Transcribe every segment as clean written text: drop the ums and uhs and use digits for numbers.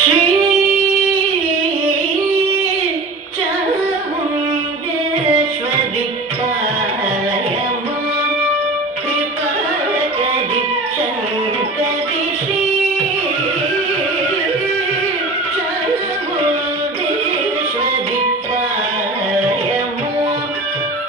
श्री चामुण्डेश्वरि पालयमा कृपाकरि शङ्करि श्री चामुण्डेश्वरि पालयमा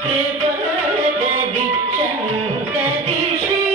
कृपाकरि शङ्करि श्री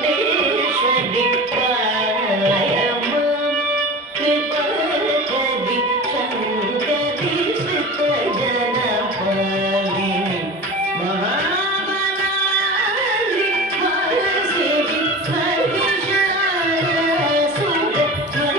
चामुण्डेश्वरि पालयमा कृपाकरि शङ्करि श्रितजनपालिनि महाबलानि हरसिद्धि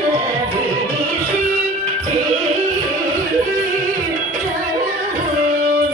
हर्षासुरमलभिनि श्री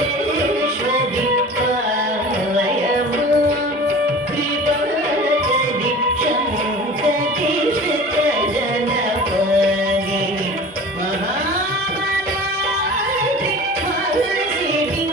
चामुण्डेश्वरि पालयमा कृपाकरि शङ्करि श्रितजनपालिनि महाबलानि हरसिद्धि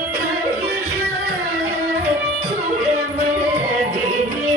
हर्षासुरमलभिनि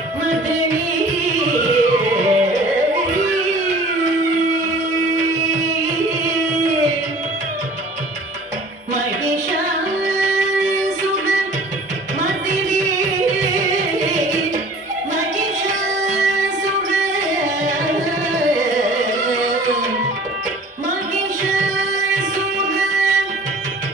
महिषासुरमर्दिनि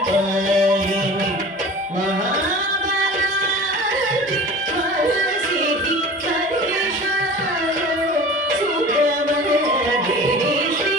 श्रितजनपालिनि महाबलानि हरसिद्धि हर्षासुरमर्दिनि श्री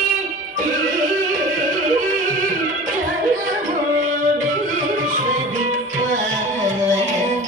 चामुण्डेश्वरि पालयमा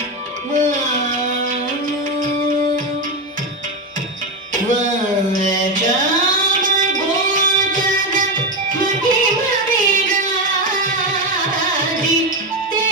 वाचामगोचरमहिमविराजिते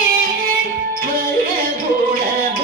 वरगुणभरिते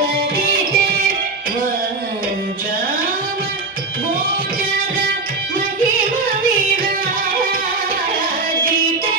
वाचामगोचरमहिमविराजिते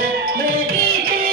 वरगुणभरिते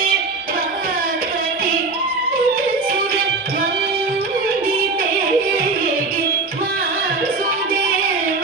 पार्वती सुरवन्दिते वासुदेव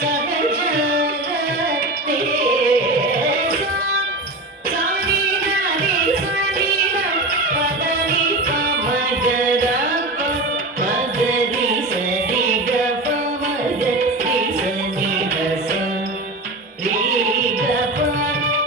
सहचरते सानिधानि सानिध पदनि पमगरप मगरि सरि गप मगरि सनिध स रि गप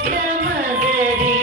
गमगरि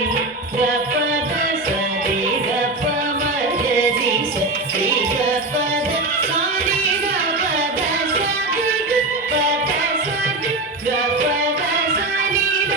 गपद सरि गप मगरि सरि गपद सानिध पद सरि गपद सरि गपद सानिध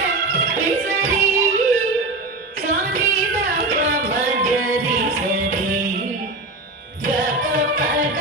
रि सरि सानिध पमगरि सरि गपद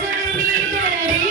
सनिध रि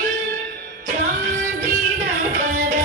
सानिध पद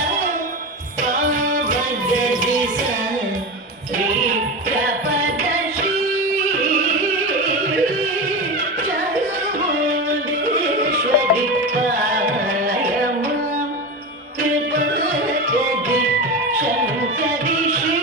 पमगरि सरि गपद श्री चामुण्डेश्वरि पालयमा कृपाकरि शङ्करि श्री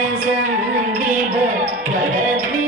निषजसंविद वरदे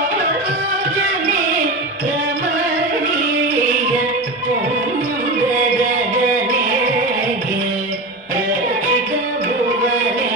प्रजीवलोचने रमणीय पुंगरदने रचित भुवने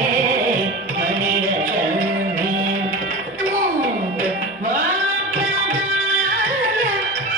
मणिरचने वाक्प्रदाय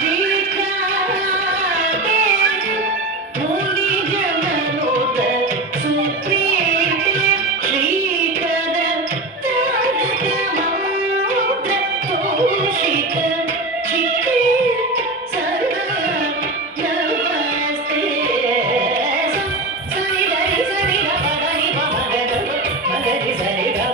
दीक्षाते मुनिजनोत सुप्रीते श्रीकर तारक मंत्र तोषित